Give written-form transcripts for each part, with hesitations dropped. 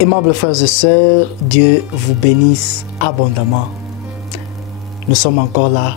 Aimables frères et sœurs, Dieu vous bénisse abondamment. Nous sommes encore là,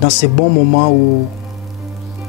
dans ces bons moments où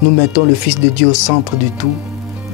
nous mettons le Fils de Dieu au centre de tout,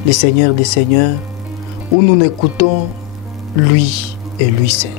le Seigneur des Seigneurs, où nous n'écoutons lui et lui seul.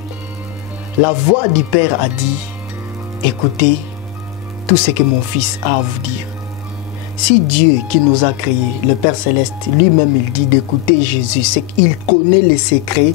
La voix du Père a dit, écoutez tout ce que mon Fils a à vous dire. Si Dieu qui nous a créés, le Père Céleste, lui-même il dit d'écouter Jésus, c'est qu'il connaît les secrets,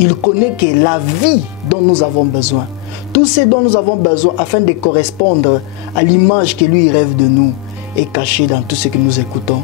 il connaît que la vie dont nous avons besoin, tout ce dont nous avons besoin afin de correspondre à l'image que lui rêve de nous, est caché dans tout ce que nous écoutons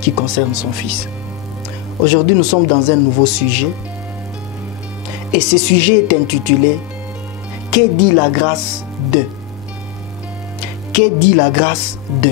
qui concerne son Fils. Aujourd'hui, nous sommes dans un nouveau sujet et ce sujet est intitulé « Que dit la grâce de ?» Que dit la grâce de?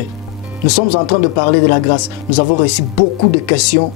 Nous sommes en train de parler de la grâce. Nous avons reçu beaucoup de questions.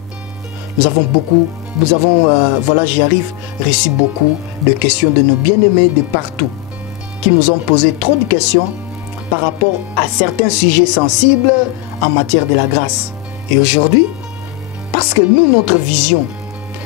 Voilà, j'y arrive, reçu beaucoup de questions de nos bien-aimés de partout qui nous ont posé trop de questions par rapport à certains sujets sensibles en matière de la grâce. Et aujourd'hui, parce que nous, notre vision,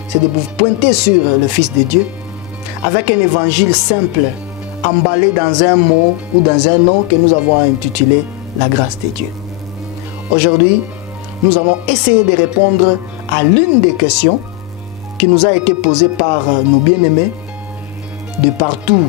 c'est de vous pointer sur le Fils de Dieu avec un évangile simple, emballé dans un mot ou dans un nom que nous avons intitulé la grâce de Dieu. Aujourd'hui, nous allons essayer de répondre à l'une des questions qui nous a été posée par nos bien-aimés de partout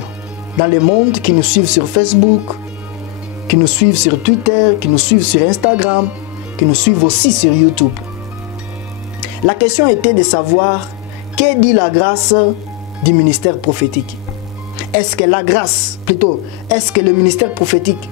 dans le monde, qui nous suivent sur Facebook, qui nous suivent sur Twitter, qui nous suivent sur Instagram, qui nous suivent aussi sur YouTube. La question était de savoir, que dit la grâce du ministère prophétique? Est-ce que la grâce, plutôt, est-ce que le ministère prophétique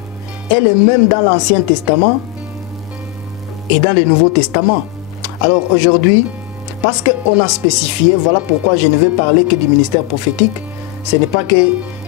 est le même dans l'Ancien Testament et dans le Nouveau Testament? Alors aujourd'hui, parce qu'on a spécifié, voilà pourquoi je ne vais parler que du ministère prophétique. Ce n'est pas que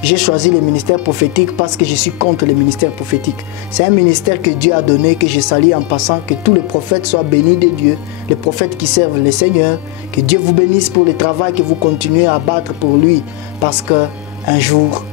j'ai choisi le ministère prophétique parce que je suis contre le ministère prophétique. C'est un ministère que Dieu a donné, que je salue en passant, que tous les prophètes soient bénis de Dieu, les prophètes qui servent le Seigneur, que Dieu vous bénisse pour le travail que vous continuez à battre pour lui, parce qu'un jour,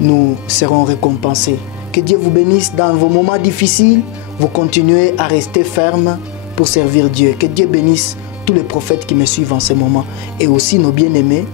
nous serons récompensés. Que Dieu vous bénisse dans vos moments difficiles, vous continuez à rester ferme pour servir Dieu. Que Dieu bénisse tous les prophètes qui me suivent en ce moment et aussi nos bien-aimés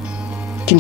qui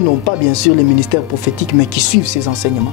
n'ont pas bien sûr le ministère prophétique mais qui suivent ces enseignements.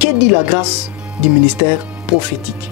Que dit la grâce du ministère prophétique?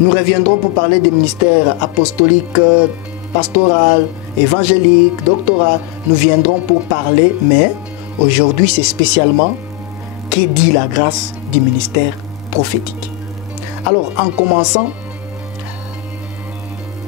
Nous reviendrons pour parler des ministères apostoliques, pastoral, évangélique, doctoral. Nous viendrons pour parler, mais aujourd'hui c'est spécialement que dit la grâce du ministère prophétique. Alors en commençant,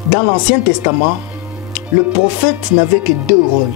dans l'Ancien Testament, le prophète n'avait que deux rôles.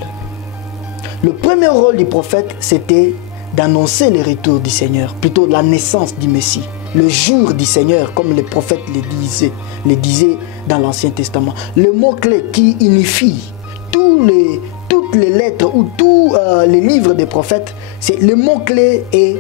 Le premier rôle du prophète, c'était d'annoncer le retour du Seigneur, plutôt la naissance du Messie, le jour du Seigneur, comme les prophètes le disaient dans l'Ancien Testament. Le mot-clé qui unifie toutes les lettres ou tous les livres des prophètes, c'est le mot-clé est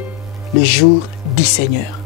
le jour du Seigneur.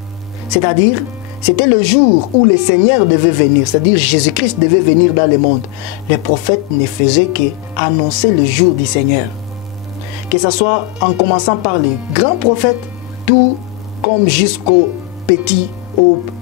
C'est-à-dire, c'était le jour où le Seigneur devait venir, c'est-à-dire Jésus-Christ devait venir dans le monde. Les prophètes ne faisaient qu'annoncer le jour du Seigneur. Que ce soit en commençant par les grands prophètes, tout comme jusqu'au petit,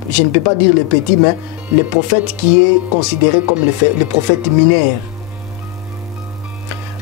je ne peux pas dire le petit, mais le prophète qui est considéré comme le prophète mineur.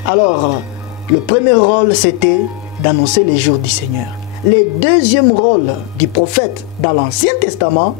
Alors, le premier rôle, c'était d'annoncer le jour du Seigneur. Le deuxième rôle du prophète dans l'Ancien Testament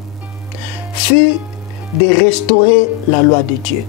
fut de restaurer la loi de Dieu.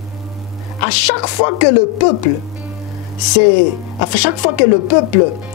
À chaque fois que le peuple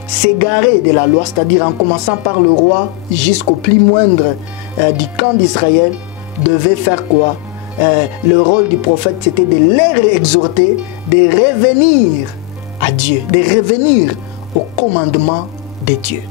s'égarait de la loi, c'est-à-dire en commençant par le roi jusqu'au plus moindre du camp d'Israël, devait faire quoi? Le rôle du prophète, c'était de les exhorter, de revenir à Dieu, de revenir au commandement de Dieu.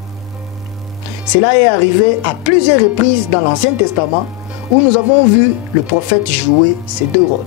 Cela est arrivé à plusieurs reprises dans l'Ancien Testament où nous avons vu le prophète jouer ces deux rôles.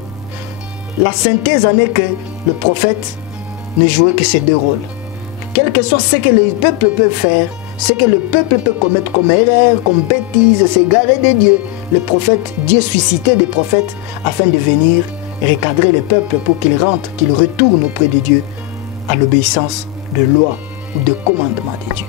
La synthèse en est que le prophète ne jouait que ces deux rôles. Quel que soit ce que le peuple peut faire, ce que le peuple peut commettre comme erreur, comme bêtise, s'égarer de Dieu, le prophète, Dieu suscitait des prophètes afin de venir recadrer le peuple pour qu'il rentre, qu'il retourne auprès de Dieu à l'obéissance de loi ou de commandement de Dieu.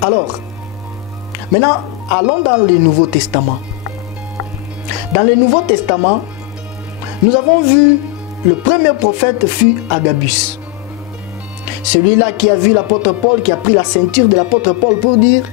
Alors, maintenant, allons dans le Nouveau Testament. Dans le Nouveau Testament, nous avons vu le premier prophète fut Agabus. Celui-là qui a vu l'apôtre Paul, qui a pris la ceinture de l'apôtre Paul pour dire,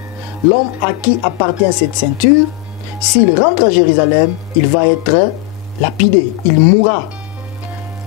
l'homme à qui appartient cette ceinture, s'il rentre à Jérusalem, il va être lapidé, il mourra.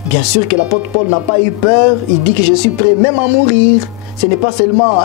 Bien sûr que l'apôtre Paul n'a pas eu peur, il dit que je suis prêt même à mourir. Ce n'est pas seulement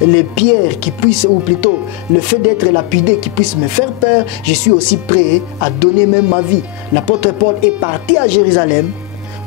les pierres qui puissent, ou plutôt le fait d'être lapidé qui puisse me faire peur, je suis aussi prêt à donner même ma vie. L'apôtre Paul est parti à Jérusalem,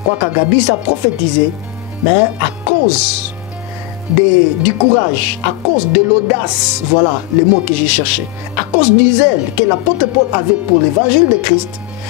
quoique Agabus a prophétisé, mais à cause du courage, à cause de l'audace, voilà le mot que j'ai cherché, à cause du zèle que l'apôtre Paul avait pour l'évangile de Christ,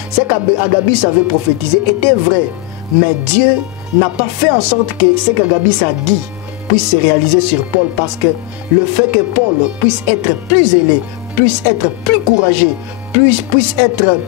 ce qu'Agabus avait prophétisé était vrai, mais Dieu n'a pas fait en sorte que ce qu'Agabus a dit puisse se réaliser sur Paul, parce que le fait que Paul puisse être plus zélé, puisse être plus courageux, puisse être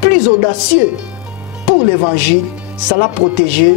plus audacieux pour l'évangile, ça l'a protégé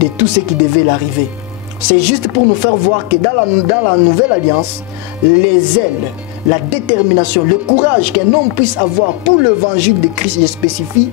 de tout ce qui devait l'arriver. C'est juste pour nous faire voir que dans la nouvelle alliance, les ailes, la détermination, le courage qu'un homme puisse avoir pour l'évangile de Christ, je spécifie,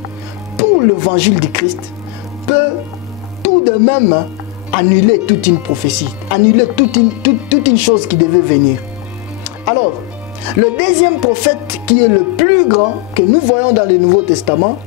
pour l'évangile de Christ, peut tout de même annuler toute une prophétie, annuler toute une chose qui devait venir. Alors, le deuxième prophète qui est le plus grand que nous voyons dans le Nouveau Testament,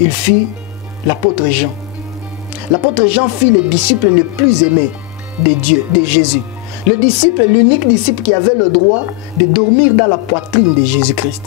il fut l'apôtre Jean. L'apôtre Jean fut le disciple le plus aimé de Dieu, de Jésus. Le disciple, l'unique disciple qui avait le droit de dormir dans la poitrine de Jésus-Christ.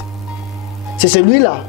C'est celui-là.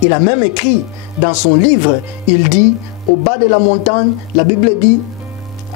Il a même écrit dans son livre, il dit, au bas de la montagne, la Bible dit,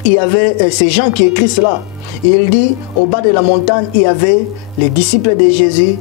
il y avait ces gens qui écrivent cela. Il dit, au bas de la montagne, il y avait les disciples de Jésus,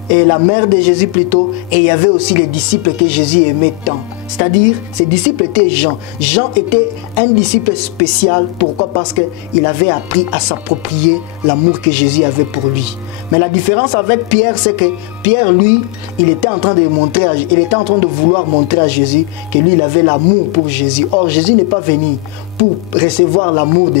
et la mère de Jésus plutôt, et il y avait aussi les disciples que Jésus aimait tant. C'est-à-dire, ses disciples étaient Jean. Jean était un disciple spécial. Pourquoi? Parce qu'il avait appris à s'approprier l'amour que Jésus avait pour lui. Mais la différence avec Pierre, c'est que Pierre, lui, il était en train de vouloir montrer à Jésus que lui, il avait l'amour pour Jésus. Or, Jésus n'est pas venu pour recevoir l'amour de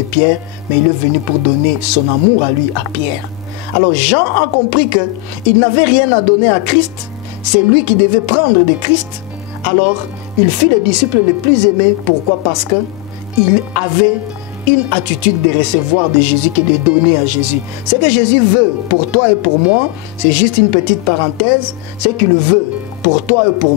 Pierre, mais il est venu pour donner son amour à lui, à Pierre. Alors, Jean a compris qu'il n'avait rien à donner à Christ. C'est lui qui devait prendre de Christ. Alors, il fut le disciple le plus aimé. Pourquoi? Parce qu'il avait une attitude de recevoir de Jésus que de donner à Jésus. Ce que Jésus veut pour toi et pour moi, c'est juste une petite parenthèse. Ce qu'il veut pour toi et pour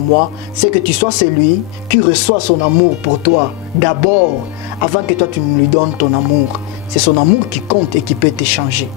moi, c'est que tu sois celui qui reçoit son amour pour toi d'abord, avant que toi tu ne lui donnes ton amour. C'est son amour qui compte et qui peut te changer.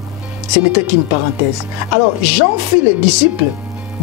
Ce n'était qu'une parenthèse. Alors, Jean fut le disciple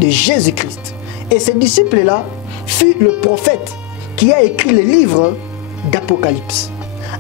de Jésus-Christ. Et ce disciple-là fut le prophète qui a écrit le livre d'Apocalypse.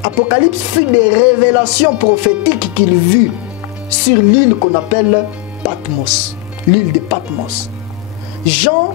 Apocalypse fut des révélations prophétiques qu'il vit sur l'île qu'on appelle Patmos, l'île de Patmos. Jean,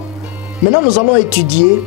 maintenant nous allons étudier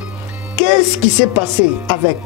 qu'est-ce qui s'est passé avec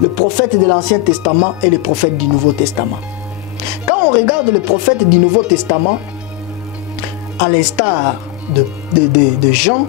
le prophète de l'Ancien Testament et le prophète du Nouveau Testament. Quand on regarde le prophète du Nouveau Testament, à l'instar de Jean,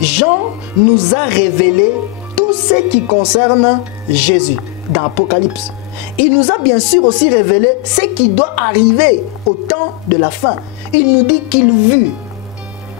Jean nous a révélé tout ce qui concerne Jésus dans Apocalypse. Il nous a bien sûr aussi révélé ce qui doit arriver au temps de la fin. Il nous dit qu'il vit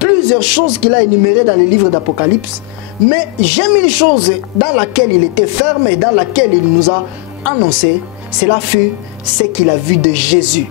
plusieurs choses qu'il a énumérées dans le livre d'Apocalypse, mais j'aime une chose dans laquelle il était ferme et dans laquelle il nous a annoncé, cela fut ce qu'il a vu de Jésus.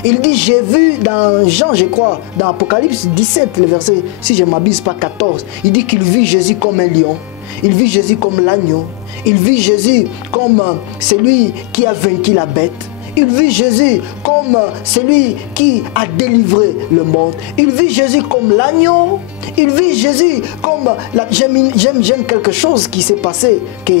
Il dit, j'ai vu dans Jean, je crois, dans Apocalypse 17, le verset, si je ne m'abuse pas, 14, il dit qu'il vit Jésus comme un lion, il vit Jésus comme l'agneau, il vit Jésus comme celui qui a vaincu la bête, il vit Jésus comme celui qui a délivré le monde, il vit Jésus comme l'agneau, il vit Jésus comme... J'aime quelque chose qui s'est passé, que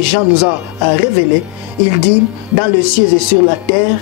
Jean nous a révélé. Il dit, dans les cieux et sur la terre,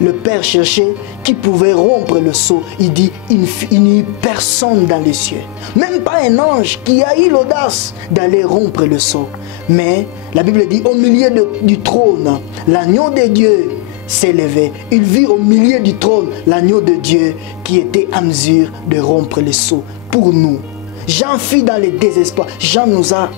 le Père cherchait qui pouvait rompre le sceau. Il dit, il n'y eut personne dans les cieux. Même pas un ange qui a eu l'audace d'aller rompre le sceau. Mais la Bible dit, au milieu du trône, l'agneau de Dieu s'est levé. Il vit au milieu du trône l'agneau de Dieu qui était à mesure de rompre le sceau pour nous. Jean fut dans le désespoir. Jean nous a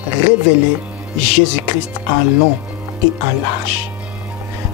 révélé Jésus-Christ en long et en large.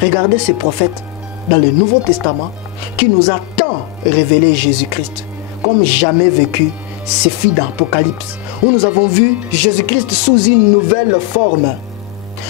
Regardez ces prophètes dans le Nouveau Testament qui nous a tant révélé Jésus-Christ comme jamais vécu. C'est fut dans l'Apocalypse où nous avons vu Jésus-Christ sous une nouvelle forme.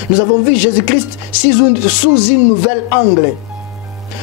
Nous avons vu Jésus-Christ sous une nouvelle angle.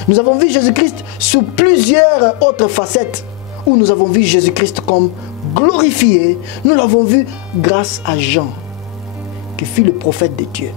Nous avons vu Jésus-Christ sous plusieurs autres facettes, où nous avons vu Jésus-Christ comme glorifié. Nous l'avons vu grâce à Jean, qui fut le prophète de Dieu.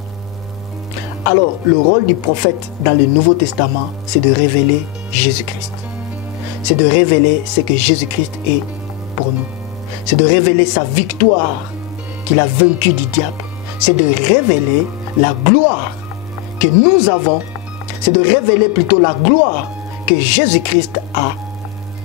Alors, le rôle du prophète dans le Nouveau Testament, c'est de révéler Jésus-Christ. C'est de révéler ce que Jésus-Christ est pour nous. C'est de révéler sa victoire qu'il a vaincue du diable. C'est de révéler la gloire que nous avons. C'est de révéler plutôt la gloire que Jésus-Christ a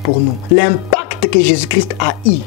pour nous. L'impact que Jésus-Christ a eu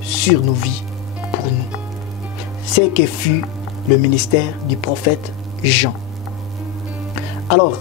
sur nos vies pour nous. C'est que fut le ministère du prophète Jean. Alors,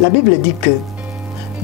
la Bible dit que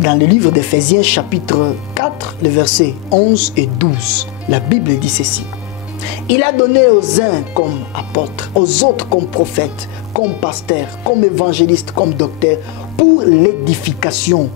dans le livre d'Éphésiens chapitre 4, les versets 11 et 12, la Bible dit ceci. Il a donné aux uns comme apôtres, aux autres comme prophètes, comme pasteurs, comme évangélistes, comme docteurs, pour l'édification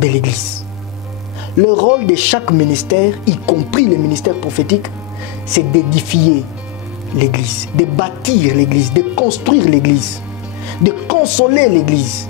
de l'Église. Le rôle de chaque ministère, y compris le ministère prophétique, c'est d'édifier l'Église, de bâtir l'Église, de construire l'Église, de consoler l'Église.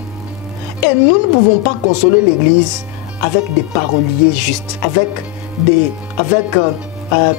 Et nous ne pouvons pas consoler l'Église avec des paroliers justes,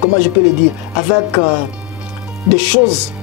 comment je peux le dire, avec des choses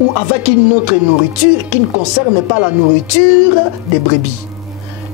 ou avec une autre nourriture qui ne concerne pas la nourriture des brebis.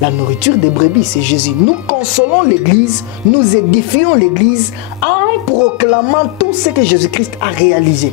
La nourriture des brebis, c'est Jésus. Nous consolons l'Église, nous édifions l'Église en proclamant tout ce que Jésus-Christ a réalisé.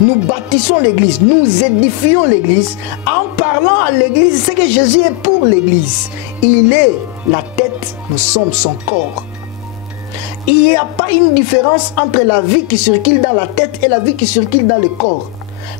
Nous bâtissons l'Église, nous édifions l'Église en parlant à l'Église ce que Jésus est pour l'Église. Il est la tête, nous sommes son corps. Il n'y a pas une différence entre la vie qui circule dans la tête et la vie qui circule dans le corps.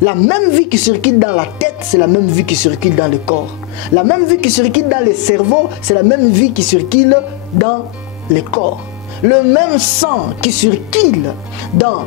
La même vie qui circule dans la tête, c'est la même vie qui circule dans le corps. La même vie qui circule dans le cerveau, c'est la même vie qui circule dans le corps. Le même sang qui circule dans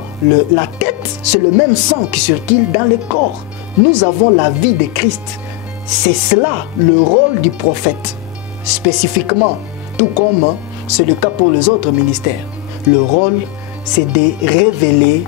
la tête, c'est le même sang qui circule dans le corps. Nous avons la vie de Christ. C'est cela le rôle du prophète, spécifiquement, tout comme c'est le cas pour les autres ministères. Le rôle, c'est de révéler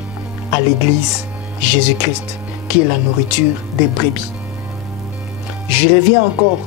à l'Église Jésus-Christ, qui est la nourriture des brebis. Je reviens encore.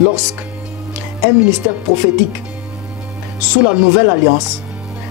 Lorsque un ministère prophétique sous la nouvelle alliance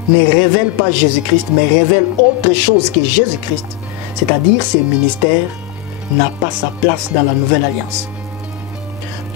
ne révèle pas Jésus-Christ, mais révèle autre chose que Jésus-Christ, c'est-à-dire ce ministère n'a pas sa place dans la nouvelle alliance.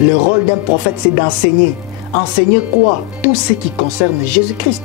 Le rôle d'un prophète, c'est d'enseigner. Enseigner quoi? Tout ce qui concerne Jésus-Christ.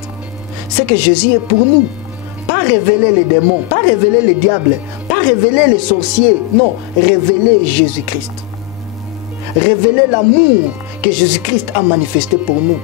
C'est que Jésus est pour nous. Pas révéler les démons, pas révéler les diables, pas révéler les sorciers. Non, révéler Jésus-Christ. Révéler l'amour que Jésus-Christ a manifesté pour nous.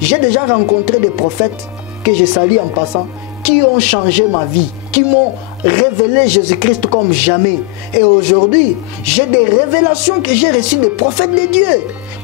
J'ai déjà rencontré des prophètes que je salue en passant, qui ont changé ma vie, qui m'ont révélé Jésus-Christ comme jamais. Et aujourd'hui, j'ai des révélations que j'ai reçues des prophètes de Dieu,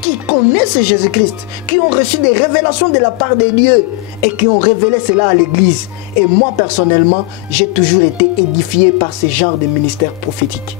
qui connaissent Jésus-Christ, qui ont reçu des révélations de la part de Dieu et qui ont révélé cela à l'Église. Et moi, personnellement, j'ai toujours été édifié par ce genre de ministère prophétique.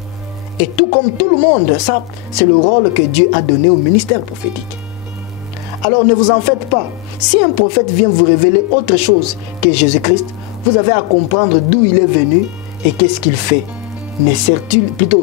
Et tout comme tout le monde, ça, c'est le rôle que Dieu a donné au ministère prophétique. Alors ne vous en faites pas. Si un prophète vient vous révéler autre chose que Jésus-Christ, vous avez à comprendre d'où il est venu et qu'est-ce qu'il fait.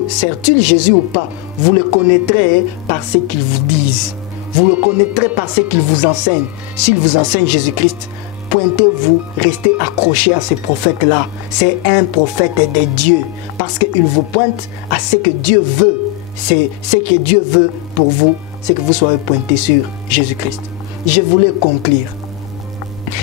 Sert-il Jésus ou pas? Vous le connaîtrez par ce qu'il vous disent. Vous le connaîtrez par ce qu'il vous enseigne. S'il vous enseigne Jésus-Christ, pointez-vous, restez accrochés à ces prophètes-là. C'est un prophète de Dieu. Parce qu'il vous pointe à ce que Dieu veut. C'est ce que Dieu veut pour vous, c'est que vous soyez pointés sur Jésus-Christ. Je voulais conclure.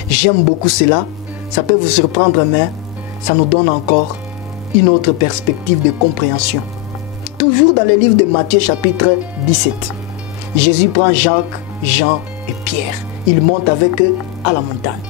J'aime beaucoup cela. Ça peut vous surprendre, mais ça nous donne encore une autre perspective de compréhension. Toujours dans le livre de Matthieu chapitre 17. Jésus prend Jacques, Jean et Pierre. Il monte avec eux à la montagne.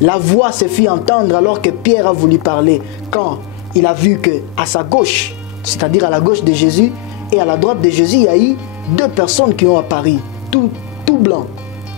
La voix se fit entendre alors que Pierre a voulu parler. Quand il a vu qu'à sa gauche, c'est-à-dire à la gauche de Jésus et à la droite de Jésus, il y a eu deux personnes qui ont apparu, tout blanc,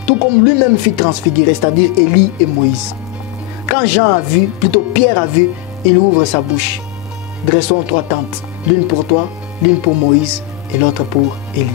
tout comme lui-même fut transfiguré, c'est-à-dire Élie et Moïse. Quand Jean a vu, plutôt Pierre a vu, il ouvre sa bouche. Dressons trois tentes, l'une pour toi, l'une pour Moïse et l'autre pour Élie.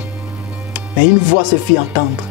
Mais une voix se fit entendre.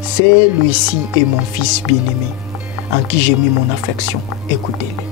Celui-ci est mon fils bien-aimé, en qui j'ai mis mon affection. Écoutez-le.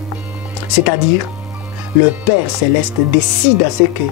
C'est-à-dire, le Père Céleste décide à ce que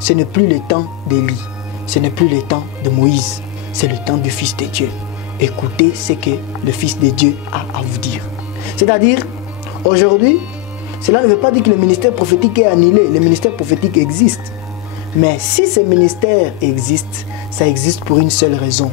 ce n'est plus le temps d'Élie, ce n'est plus le temps de Moïse, c'est le temps du Fils de Dieu. Écoutez ce que le Fils de Dieu a à vous dire. C'est-à-dire, aujourd'hui, cela ne veut pas dire que le ministère prophétique est annulé. Le ministère prophétique existe. Mais si ce ministère existe, ça existe pour une seule raison.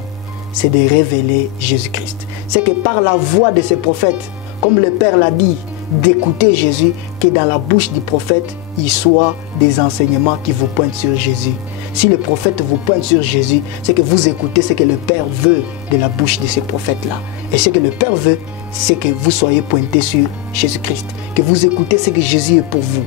C'est de révéler Jésus-Christ. C'est que par la voix de ces prophètes, comme le Père l'a dit, d'écouter Jésus, que dans la bouche du prophète, il soit des enseignements qui vous pointent sur Jésus. Si le prophète vous pointe sur Jésus, c'est que vous écoutez ce que le Père veut de la bouche de ces prophètes-là. Et ce que le Père veut, c'est que vous soyez pointés sur Jésus-Christ. Que vous écoutez ce que Jésus est pour vous.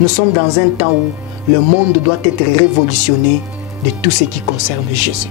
Nous sommes dans un temps où le monde doit être révolutionné de tout ce qui concerne Jésus.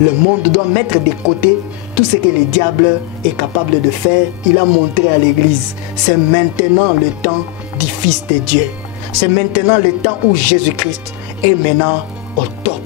Le monde doit mettre de côté tout ce que le diable est capable de faire. Il a montré à l'Église. C'est maintenant le temps du Fils de Dieu. C'est maintenant le temps où Jésus-Christ est maintenant au top.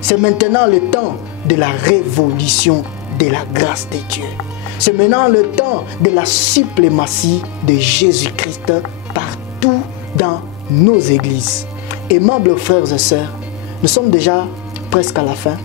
C'est maintenant le temps de la révolution de la grâce de Dieu. C'est maintenant le temps de la suprématie de Jésus-Christ partout dans nos églises. Aimables frères et sœurs, nous sommes déjà presque à la fin.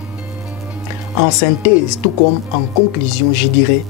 En synthèse, tout comme en conclusion, je dirais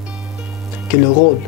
que le rôle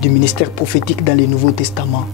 du ministère prophétique dans le Nouveau Testament,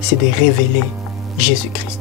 c'est de révéler Jésus-Christ.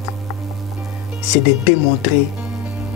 C'est de démontrer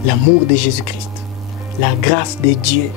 l'amour de Jésus-Christ, la grâce de Dieu.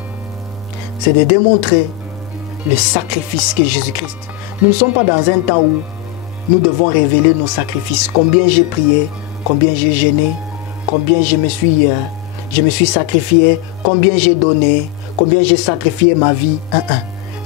C'est de démontrer le sacrifice que Jésus-Christ. Nous ne sommes pas dans un temps où nous devons révéler nos sacrifices. Combien j'ai prié, combien j'ai jeûné, combien je me suis sacrifié, combien j'ai donné, combien j'ai sacrifié ma vie.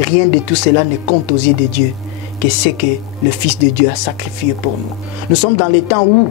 Rien de tout cela ne compte aux yeux de Dieu que ce que le Fils de Dieu a sacrifié pour nous. Nous sommes dans les temps où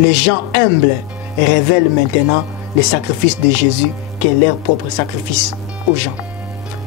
les gens humbles révèlent maintenant le sacrifice de Jésus qui est leur propre sacrifice aux gens.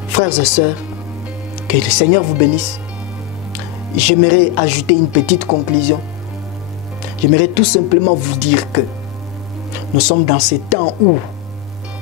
Frères et sœurs, que le Seigneur vous bénisse. J'aimerais ajouter une petite conclusion. J'aimerais tout simplement vous dire que nous sommes dans ces temps où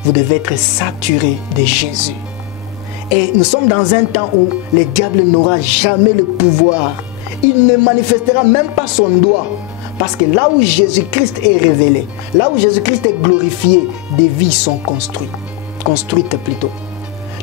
vous devez être saturés de Jésus. Et nous sommes dans un temps où le diable n'aura jamais le pouvoir. Il ne manifestera même pas son doigt. Parce que là où Jésus-Christ est révélé, là où Jésus-Christ est glorifié, des vies sont construites plutôt.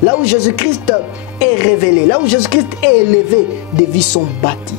Là où Jésus-Christ est révélé, là où Jésus-Christ est élevé, des vies sont bâties.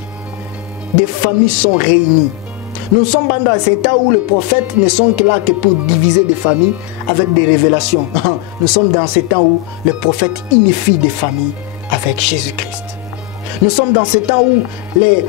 Des familles sont réunies. Nous sommes dans ces temps où les prophètes ne sont que là que pour diviser des familles avec des révélations. Nous sommes dans ces temps où les prophètes unifient des familles avec Jésus-Christ. Nous sommes dans ces temps où les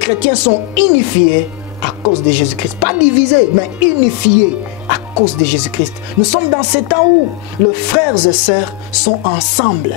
chrétiens sont unifiés à cause de Jésus-Christ. Pas divisés, mais unifiés à cause de Jésus-Christ. Nous sommes dans ces temps où les frères et sœurs sont ensemble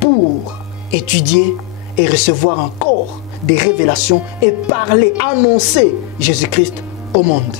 pour étudier et recevoir encore des révélations et parler, annoncer Jésus-Christ au monde.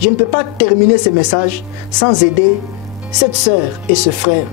Je ne peux pas terminer ce message sans aider cette sœur et ce frère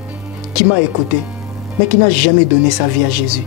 qui m'a écouté, mais qui n'a jamais donné sa vie à Jésus,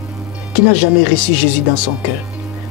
qui n'a jamais reçu Jésus dans son cœur,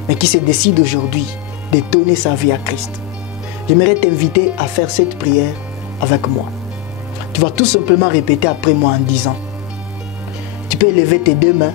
mais qui se décide aujourd'hui de donner sa vie à Christ. J'aimerais t'inviter à faire cette prière avec moi. Tu vas tout simplement répéter après moi en disant, tu peux lever tes deux mains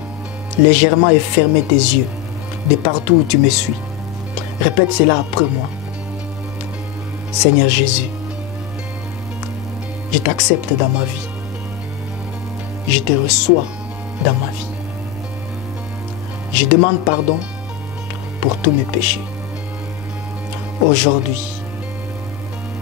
légèrement et fermer tes yeux de partout où tu me suis. Répète cela après moi. Seigneur Jésus, je t'accepte dans ma vie. Je te reçois dans ma vie. Je demande pardon pour tous mes péchés. Aujourd'hui,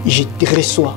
je te reçois.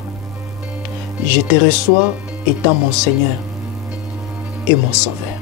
Je te reçois étant mon Seigneur et mon Sauveur.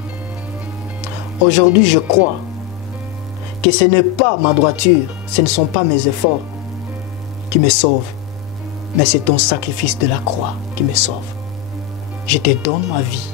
Aujourd'hui, je crois que ce n'est pas ma droiture, ce ne sont pas mes efforts qui me sauvent, mais c'est ton sacrifice de la croix qui me sauve. Je te donne ma vie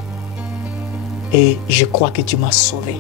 et je crois que tu m'as sauvé.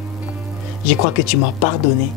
Je crois que tu m'as pardonné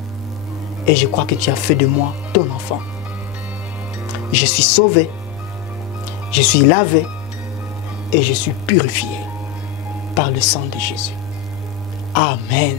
et je crois que tu as fait de moi ton enfant. Je suis sauvé, je suis lavé et je suis purifié par le sang de Jésus. Amen.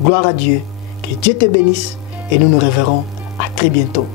Gloire à Dieu. Que Dieu te bénisse et nous nous reverrons à très bientôt.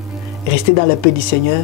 Restez dans la paix du Seigneur.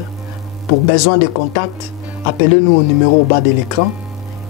Pour besoin de contact, appelez-nous au numéro au bas de l'écran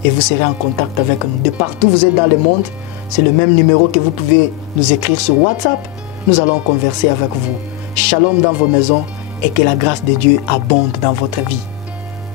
et vous serez en contact avec nous. De partout où vous êtes dans le monde, c'est le même numéro que vous pouvez nous écrire sur WhatsApp. Nous allons converser avec vous. Shalom dans vos maisons et que la grâce de Dieu abonde dans votre vie.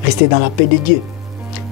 Restez dans la paix de Dieu.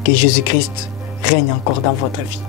Que Jésus-Christ règne encore dans votre vie.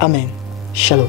Amen. Shalom.